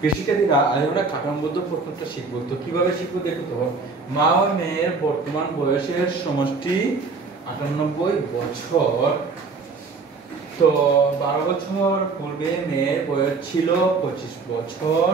কৃষিকারীরা আমরা কাঠামোবদ্ধ প্রশ্নটা শিখবো। তো কিভাবে শিখবো দেখো তো। মা ও মেয়ের বর্তমান বয়সের সমষ্টি 98 বছর। তো 12 বছর পূর্বে মেয়ের বয়স ছিল 25 বছর।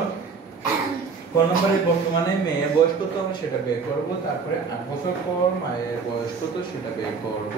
কোন নম্বরে বর্তমানে মেয়ের বয়স কত আমরা সেটা বের করব, তারপরে 8 বছর পর মায়ের বয়স কত সেটা বের করব।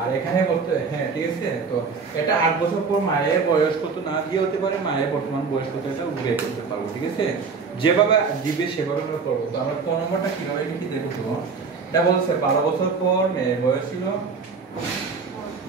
আর এখানে বলতে হ্যাঁ ঠিক আছে, তো এটা 8 বছর পর মায়ের বয়স কত না দিয়ে হতে পারে মায়ের বর্তমান বয়স কত এটা বের করতে পারবো, ঠিক আছে। যেভাবে দিবে সেভাবে আমরা করবো। তো আমরা কোন নম্বরটা কিভাবে লিখি দেখো তো। এটা বলছে 12 বছর পর মেয়ের বয়স ছিল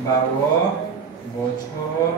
12 বছর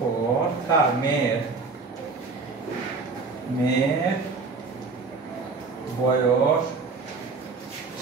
পর তার মেয়ের বয়স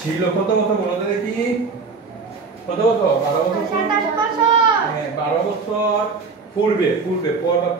ছিল কত বছর বলো তো দেখি। কত বছর? 12 বছর। 27 বছর। হ্যাঁ 12 বছর পূর্বে পর বা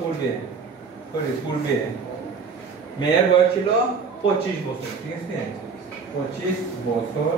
পূর্বে মেয়ের বয়স ছিল 25 বছর, ঠিক আছে 25 বছর।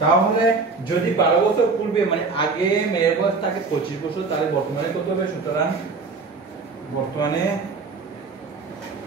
তাহলে যদি 12 বছর পূর্বে মানে আগে মেয়ের বয়স থাকে 25 বছর, তাহলে বর্তমানে কত হবে? সুতরাং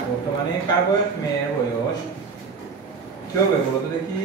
বর্তমানে কার বয়স? মেয়ের বয়স কি হবে বলো তো দেখি।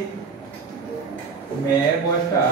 মেয়ের বয়সটা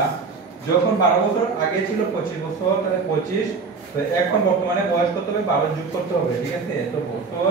যখন 12 বছর আগে ছিল 25 বছর, তাহলে 25, তো এখন বর্তমানে বয়স কত হবে? 12 যোগ করতে হবে, ঠিক আছে। তো বছর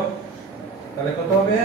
তাহলে কত হবে?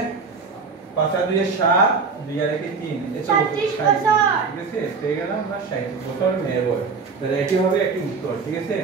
5 আর 2 এর 7, 2 আর 1 এর 3, এটা 36 বছর, ঠিক আছে। পেয়ে গেলাম আমরা 60 বছর মেয়ের বয়স। তাহলে এটি হবে একটি উত্তর, ঠিক আছে।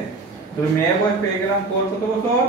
তো মেয়ের বয়স পেয়ে গেলাম কত বছর?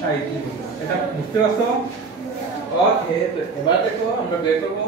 60 বছর। এটা বুঝতে পারছো? ওকে, তো এবার দেখো আমরা বের করব।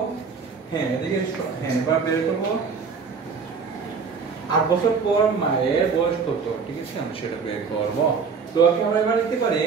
হ্যাঁ এদিকে হ্যাঁ এবার বের করব 8 বছর পর মায়ের বয়স কত, ঠিক আছে আমরা সেটা বের করব। তো আমরা এবার লিখতে পারি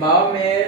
মা ও মেয়ের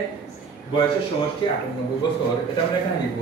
বয়সের সমষ্টি 98 বছর। এটা আমরা এখানে লিখব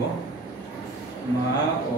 মা ও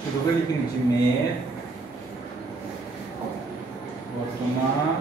শুধু করে লিখে নিচ্ছি মেয়ের বর্তমান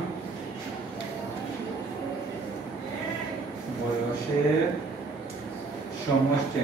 বয়সের সমষ্টি।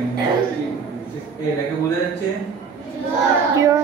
এটাকে বোঝা যাচ্ছে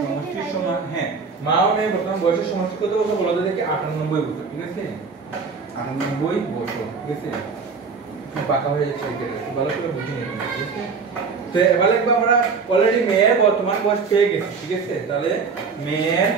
সমষ্টির সমান। হ্যাঁ মা ও মেয়ের বর্তমান বয়সের সমষ্টি কত বছর বলো তো দেখি। 98 বছর, ঠিক আছে 98 বছর, ঠিক আছে। পাকা হয়ে যাচ্ছে এটা একটু ভালো করে বুঝে নিতে হবে, ঠিক আছে। তো এবার লিখবো আমরা অলরেডি মেয়ের বর্তমান বয়স পেয়ে গেছি, ঠিক আছে। তাহলে মেয়ের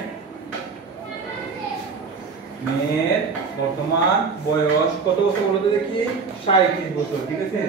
বর্তমান বয়স কত বছর বলতে দেখি। 37 বছর, ঠিক আছে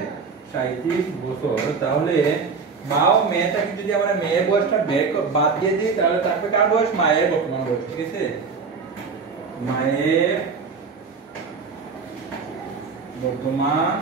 37 বছর। তাহলে মা ও মেয়েটাকে যদি আমরা মেয়ের বয়সটা বাদ দিয়ে দিই, তাহলে থাকবে কার বয়স? মায়ের বর্তমান বয়স, ঠিক আছে। মায়ের বর্তমান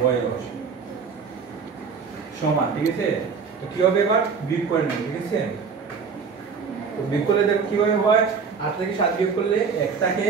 বয়স সমান, ঠিক আছে। তো কি হবে এবার? বিয়োগ করে নেব, ঠিক আছে। তো বিয়োগ করলে দেখো কিভাবে হয়। 8 থেকে 7 বিয়োগ করলে 1 থাকে,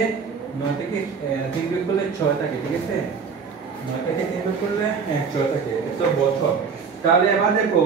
9 থেকে 3 বিয়োগ করলে 6 থাকে, ঠিক আছে 9 থেকে 3 বিয়োগ করলে 6 থাকে। এটা বছর। তাহলে এবার দেখো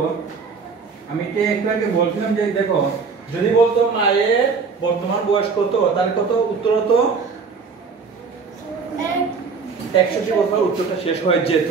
আমি এটা একটু আগে বলছিলাম যে দেখো যদি বলতো মায়ের বর্তমান বয়স কত, তাহলে কত উত্তর হতো? 61 বছর, উত্তরটা শেষ হয়ে যেত।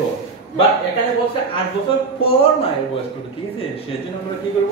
বাট এখানে বলছে 8 বছর পর মায়ের বয়স কত, ঠিক আছে। সেজন্য আমরা কি করব?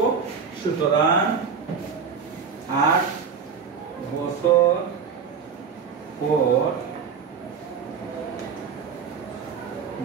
সুতরাং 8 বছর পর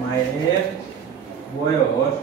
মায়ের বয়স,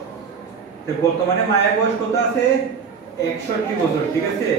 বর্তমানে মায়ের বয়স কত আছে? 61 বছর, ঠিক আছে।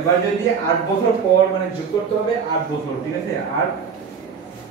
এবার যদি 8 বছর পর মানে যোগ করতে হবে 8 বছর, ঠিক আছে। 8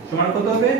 সমান কত হবে?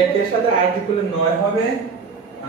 1 এর সাথে 8 যোগ করলে 9 হবে,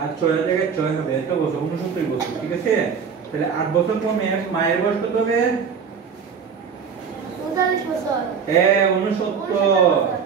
আর 6 এর জায়গায় 6 হবে, এত বছর 69 বছর, ঠিক আছে। তাহলে 8 বছর পর মায়ের বয়স কত হবে? 39 বছর। হ্যাঁ 69।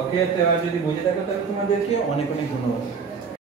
ওকে, তো যদি বুঝে থাকো তাহলে তোমাদেরকে অনেক অনেক ধন্যবাদ।